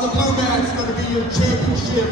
On the blue mat, it's going to be your championship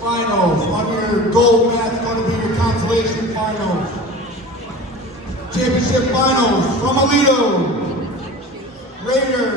finals. On your gold mat, it's going to be your consolation finals. Championship finals from Aledo, Raider,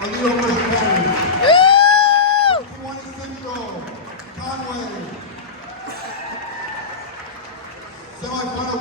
Aledo Mercer County. Kewanee Central, Conway. Semi-final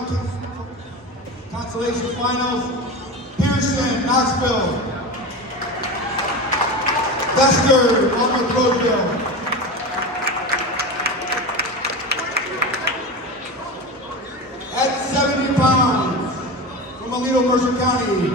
consolation finals, Pearson, Knoxville. Lester, Monmouth Roseville. At 70 pounds, from Aledo Mercer County,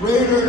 Raider.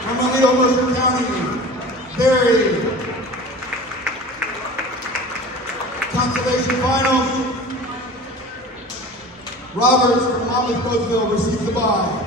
From Aledo Mercer County, Barry. Consolation finals, Roberts from Monmouth Roseville receives the bye.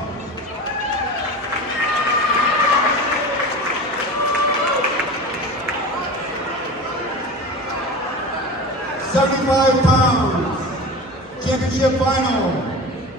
£75, championship final,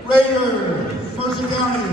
Raider, Mercer County,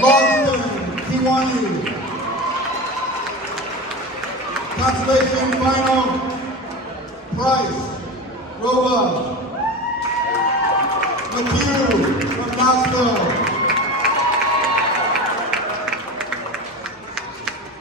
Lawson, Kewanee. Consolation final, Price, Roba, McHugh from Knoxville.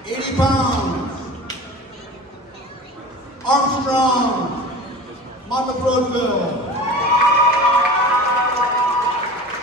80 pounds, Armstrong, Monmouth Roseville.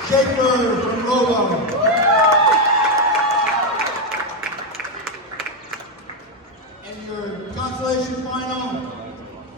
Schaefer from Roba. And your consolation final,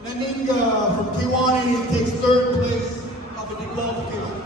Naninga from Kewanee takes third place of the dequalification.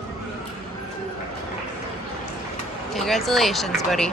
Congratulations, buddy.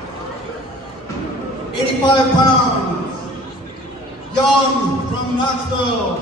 85 pounds, Young from Knoxville.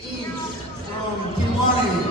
East from Kewanee.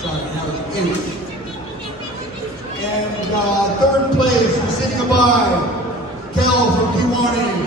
Sorry, that was East. And third place, receiving a bye, Kel from Kewanee.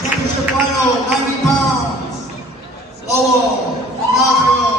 Championship final, 90 pounds, Lowell from Knoxville.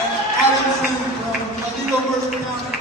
And Adamson from Aledo Mercer County.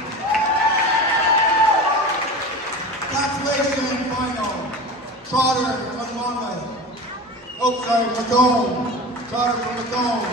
Consolation final, Trotter from Monmouth. Oh, sorry, McComb. Trotter from McComb.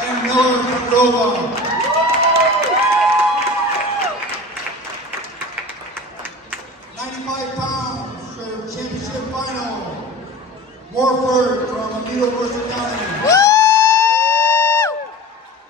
And Miller from Roba. £95 for championship final, Morford from Aledo Mercer County.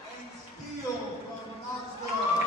And Steele from Knoxville.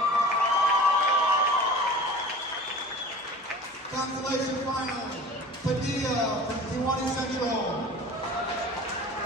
Consolation final, Padilla from Kewanee Central.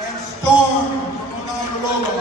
And Storm from Oneida.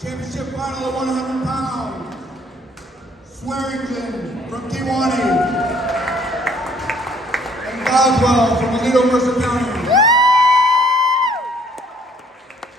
Championship final at 100 pounds. Swearingen from Kewanee. And Boswell from Aledo Mercer County.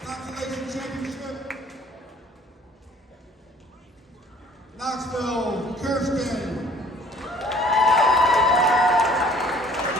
Consolation championship, Knoxville, Kirsten.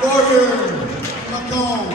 Warrior, Macomb.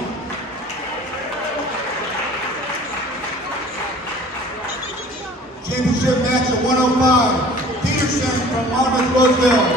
Championship match at 105. Peterson from Monmouth Roseville.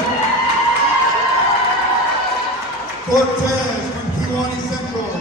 Cortez from Kewanee Central.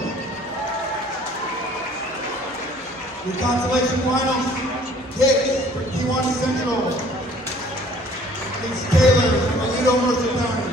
The consolation finals, Hicks from Kewanee Central. It's Taylor from Aledo Mercer County.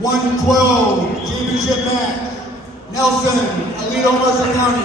$112 championship match. Nelson, Aledo Mercer County.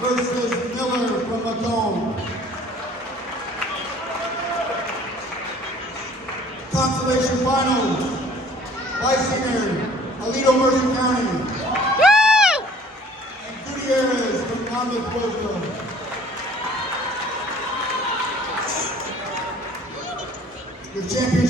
Versus Miller from Macomb. Consolation finals, Weisinger, Aledo Mercer County. And Gutierrez from Monmouth Roseville.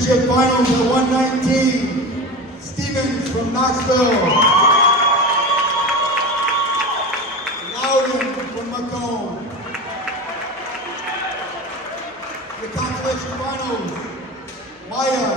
Championship Finals at 119. Stevens from Knoxville. Loudon from Macomb. The Consolation Finals. Maya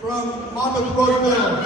from Monmouth Roseville.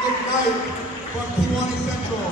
Nick Knight from Pewaukee Central.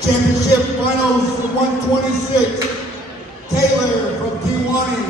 Championship Finals 126. Taylor from Pewaukee.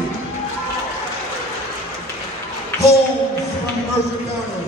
Holmes from Mercer County.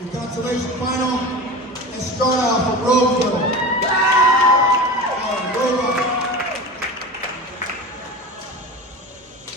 The consolation final, Estrada from Roseville. Rova.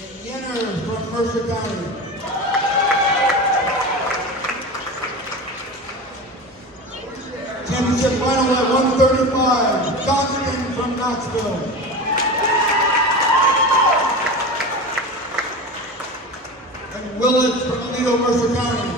And Yenner from Mercer County. Championship final at 135, Johnston from Knoxville. And Willits from Aledo, Mercer County.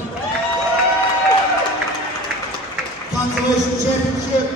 Consolation Championship,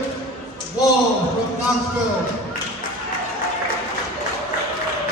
Wall from Knoxville.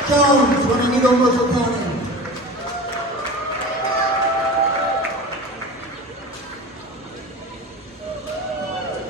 Jones from Aledo, Mercer County.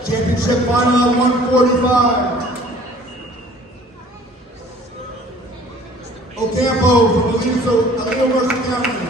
Championship final at 145. Ocampo from Aledo, Mercer County.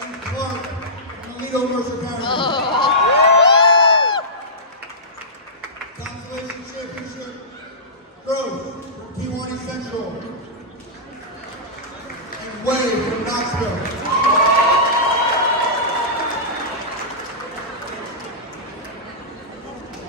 And Clark from Aledo, Mercer County. Consolation Championship, Gross from Pewaukee Central. And Way from Knoxville.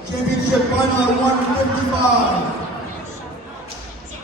Championship final at 155.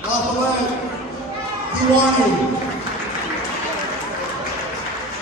Lafayette, Pewaukee,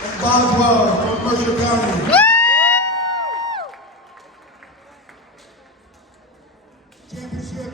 and Boswell from Mercer County. Championship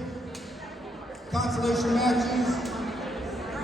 consolation matches.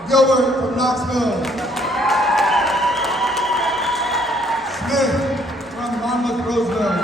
Gilbert from Knoxville. Smith from Monmouth Roseville.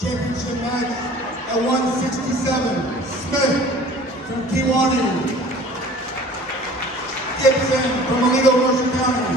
Championship match at 167. Smith from Pewaukee. Gibson from Aledo, Mercer County.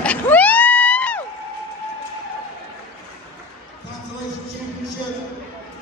Consolation Championship,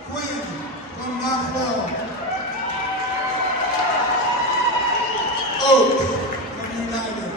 Quinn from Knoxville. Oaks from United.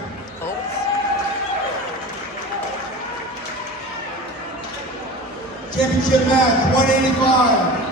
Championship match, 185.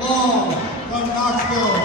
Long from Knoxville.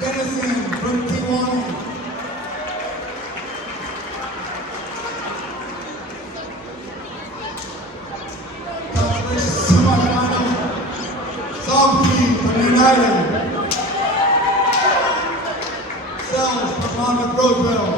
Dennison from Pewaukee. Consolation semifinal, Zomke from United. Sells from Monmouth Roseville.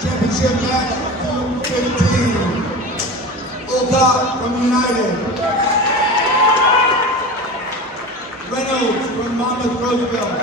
Championship match 215. Olcott from United. Reynolds from Monmouth Roseville.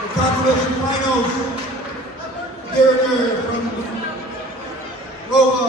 The consolation finals. Gardner from Rova.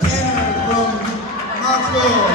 Tanner from Knoxville.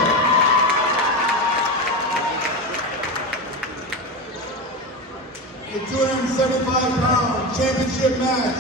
The 275-pound championship match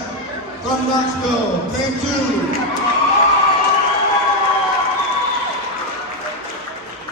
from Knoxville came to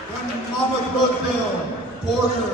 from Monmouth Roseville, Porter.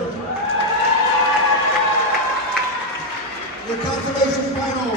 The consolation final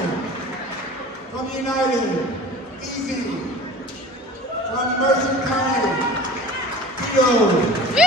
from United, Easy from Mercer County, Tito.